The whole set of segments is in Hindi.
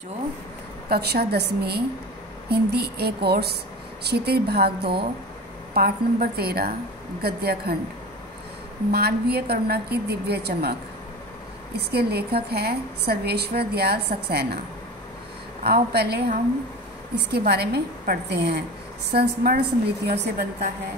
जो कक्षा 10वीं हिंदी ए कोर्स क्षितिज भाग 2 पाठ नंबर 13 गद्य खंड मानवीय करुणा की दिव्य चमक। इसके लेखक हैं सर्वेश्वर दयाल सक्सेना। आओ पहले हम इसके बारे में पढ़ते हैं। संस्मरण स्मृतियों से बनता है।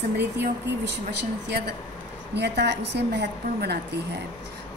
स्मृतियों की विश्वसनीयता उसे महत्वपूर्ण बनाती है।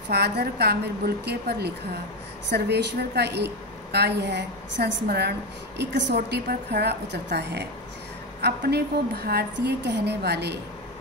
फादर कामिल बुल्के पर लिखा सर्वेश्वर का यह संस्मरण एक कसौटी पर खड़ा उतरता है। अपने को भारतीय कहने वाले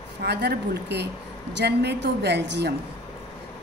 फादर बुल्के जन्मे तो बेल्जियम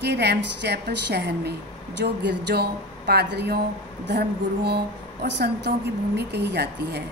के रैम्सचैपल शहर में, जो गिरजों, पादरियों, धर्मगुरुओं और संतों की भूमि कही जाती है,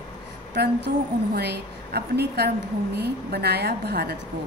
परंतु उन्होंने अपनी कर्म भूमि बनाया भारत को।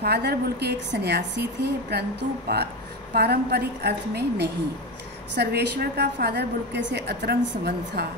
फादर बुल्के एक सन्यासी थे, परंतु पारंपरिक अर्थ में नहीं। सर्वेश्वर का फादर बुल्के से अतरंग संबंध था।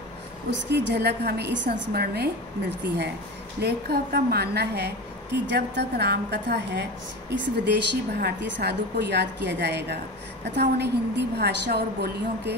उसकी झलक हमें इस संस्मरण में मिलती है। लेखक का मानना है कि जब तक राम कथा है, इस विदेशी भारतीय साधु को याद किया जाएगा तथा उन्हें हिंदी भाषा और बोलियों के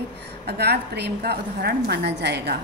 अगाध प्रेम का उदाहरण माना जाएगा।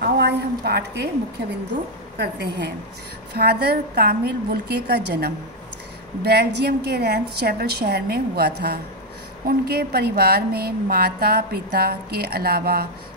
आओ आइए हम पाठ के मुख्य बिंदु करते हैं। फादर कामिल बुल्के का जन्म बेल्जियम के रैम्सचैपल शहर में हुआ था। उनके परिवार में माता पिता के अलावा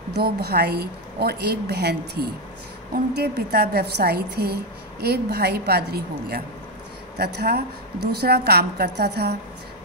2 भाई और 1 बहन थी। उनके पिता व्यवसायी थे, एक भाई पादरी हो गया तथा दूसरा काम करता था।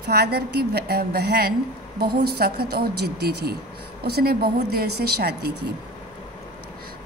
फादर की बहन बहुत सख्त और जिद्दी थी। उसने बहुत देर से शादी की।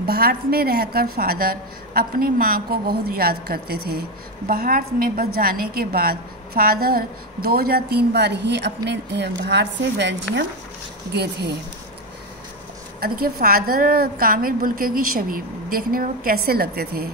भारत में रहकर फादर अपनी माँ को बहुत याद करते थे। भारत में बस जाने के बाद फादर 2 या 3 बार ही अपने भारत से बेल्जियम गए थे। देखिए फादर कामिल बुल्के की छवि देखने में वो कैसे लगते थे।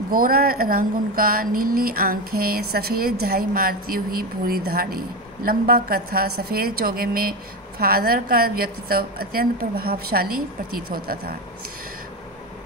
गोरा रंग उनका, नीली आंखें, सफ़ेद झाई मारती हुई भूरी दाढ़ी, लंबा कथा, सफ़ेद चोगे में फादर का व्यक्तित्व अत्यंत प्रभावशाली प्रतीत होता था।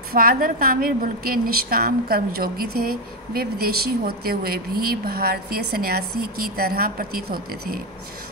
फादर कामिल बुल्के निष्काम कर्मयोगी थे। वे विदेशी होते हुए भी भारतीय सन्यासी की तरह प्रतीत होते थे।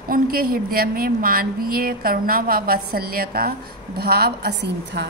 उनके हृदय में मानवीय करुणा व वात्सल्य का भाव असीम था।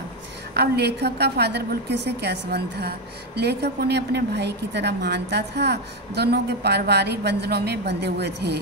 अब लेखक का फादर बुल्के से क्या संबंध था? लेखक उन्हें अपने भाई की तरह मानता था। दोनों के पारिवारिक बंधनों में बंधे हुए थे।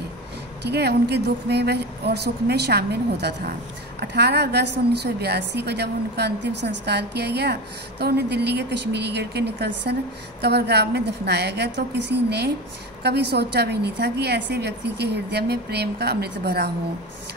ठीक है, उनके दुख में और सुख में शामिल होता था। 18 अगस्त 1982 को जब उनका अंतिम संस्कार किया गया तो उन्हें दिल्ली के कश्मीरी गेट के निकलसन कब्रगाह में दफनाया गया। तो किसी ने कभी सोचा भी नहीं था कि ऐसे व्यक्ति के हृदय में प्रेम का अमृत भरा हो।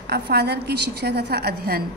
अब फादर की शिक्षा तथा अध्ययन।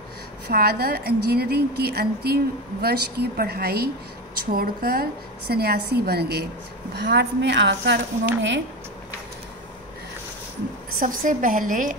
फादर इंजीनियरिंग की अंतिम वर्ष की पढ़ाई छोड़कर सन्यासी बन गए। भारत में आकर उन्होंने सबसे पहले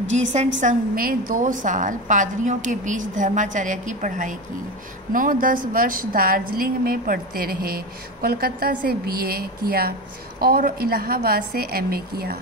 जीसेंट संघ में 2 साल पादरियों के बीच धर्माचार्य की पढ़ाई की। 9-10 वर्ष दार्जिलिंग में पढ़ते रहे। कोलकाता से BA किया और इलाहाबाद से MA किया।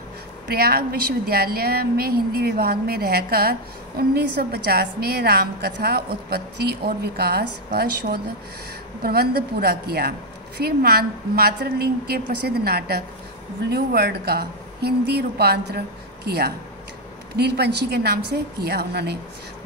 प्रयाग विश्वविद्यालय में हिंदी विभाग में रहकर 1950 में रामकथा उत्पत्ति और विकास पर शोध प्रबंध पूरा किया। फिर मातृलिंग के प्रसिद्ध नाटक ब्लू वर्ड का हिंदी रूपांतर किया, नीलपंछी के नाम से किया उन्होंने।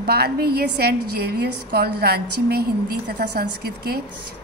बाद में ये सेंट जेवियर्स कॉलेज रांची में हिंदी तथा संस्कृत के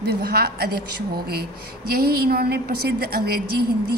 विभाग अध्यक्ष हो गए। यही इन्होंने प्रसिद्ध अंग्रेजी हिंदी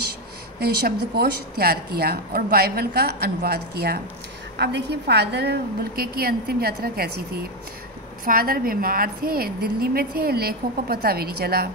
शब्दकोश तैयार किया और बाइबल का अनुवाद किया। अब देखिए फादर बुल्के की अंतिम यात्रा कैसी थी। फादर बीमार थे, दिल्ली में थे, लेखकों को पता भी नहीं चला।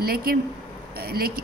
लेकिन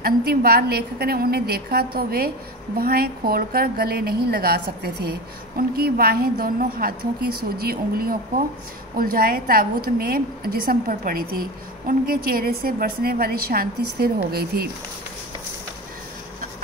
अंतिम बार लेखक ने उन्हें देखा तो वे बाहें खोलकर गले नहीं लगा सकते थे। उनकी बाहें दोनों हाथों की सूजी उंगलियों को उलझाए ताबूत में जिस्म पर पड़ी थी। उनके चेहरे से बरसने वाली शांति स्थिर हो गई थी।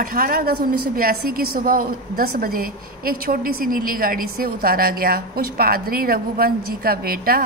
18 अगस्त 1982 की सुबह 10 बजे एक छोटी सी नीली गाड़ी से उतारा गया। कुछ पादरी, रघुवंश जी का बेटा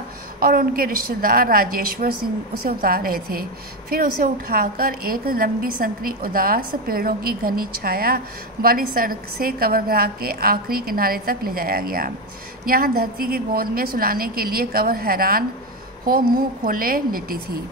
और उनके रिश्तेदार राजेश्वर सिंह उसे उतार रहे थे। फिर उसे उठाकर एक लंबी संकरी उदास पेड़ों की घनी छाया वाली सड़क से कब्रगाह के आखिरी किनारे तक ले जाया गया। यहाँ धरती की गोद में सुलाने के लिए कब्र हैरान हो मुंह खोले लेटी थी।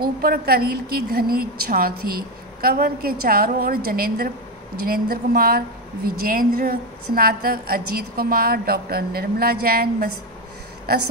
ऊपर करील की घनी छाँव थी। कब्र के चारों ओर जनेंद्र कुमार, विजेंद्र, स्नातक अजीत कुमार, डॉक्टर निर्मला जैन,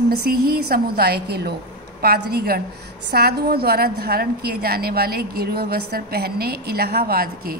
मसीही समुदाय के लोग, पादरीगण, साधुओं द्वारा धारण किए जाने वाले गेरुए वस्त्र पहनने इलाहाबाद के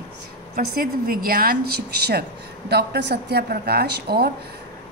प्रसिद्ध विज्ञान शिक्षक डॉक्टर सत्याप्रकाश और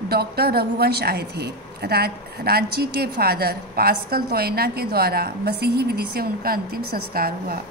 डॉक्टर रघुवंश आए थे। रांची के फादर पास्कल तोयना के द्वारा मसीही विधि से उनका अंतिम संस्कार हुआ।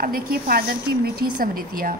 अब देखिए फादर की मीठी स्मृतियाँ।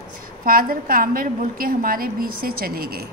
फादर कामिल बुल के हमारे बीच से चले गए।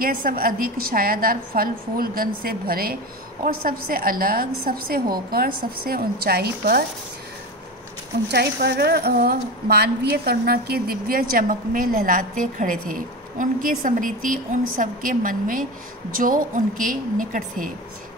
यह सब अधिक छायादार फल फूल गंध से भरे और सबसे अलग, सबसे होकर, सबसे ऊंचाई पर मानवीय करुणा की दिव्य चमक में लहलाते खड़े थे। उनकी स्मृति उन सबके मन में जो उनके निकट थे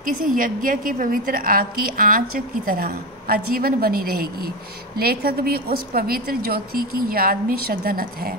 किसी यज्ञ के पवित्र आग की आंच की तरह आजीवन बनी रहेगी। लेखक भी उस पवित्र ज्योति की याद में श्रद्धानत है।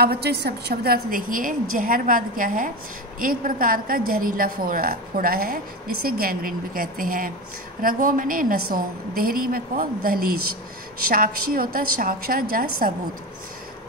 अब बच्चों सब शब्द अर्थ देखिए। जहरवाद क्या है? एक प्रकार का जहरीला फोड़ा है जिसे गैंग्रीन भी कहते हैं। रगो मैंने नसों, देहरी में को दहलीज। साक्षी होता है साक्षात या सबूत।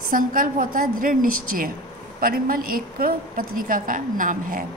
संकल्प होता है दृढ़ निश्चय। परिमल एक पत्रिका का नाम है।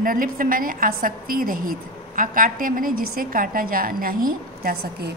निर्लिप्त मैंने आसक्ति रहित। अकाट्य मैंने जिसे काटा नहीं जा सके।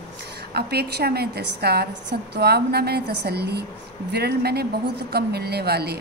अपेक्षा मैंने तिरस्कार। सद्भावना मैंने तसल्ली। विरल मैंने बहुत कम मिलने वाले।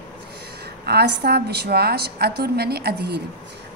आस्था विश्वास। अतुल मैंने अधीर।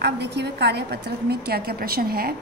अब देखिए वे कार्यपत्रक में क्या क्या प्रश्न है।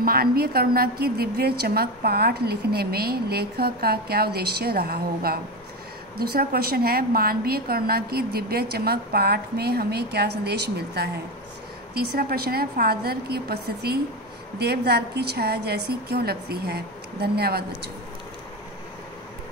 मानवीय करुणा की दिव्य चमक पाठ लिखने में लेखक का क्या उद्देश्य रहा होगा। दूसरा क्वेश्चन है मानवीय करुणा की दिव्य चमक पाठ में हमें क्या संदेश मिलता है। तीसरा प्रश्न है फादर की उपस्थिति देवदार की छाया जैसी क्यों लगती है। धन्यवाद बच्चों।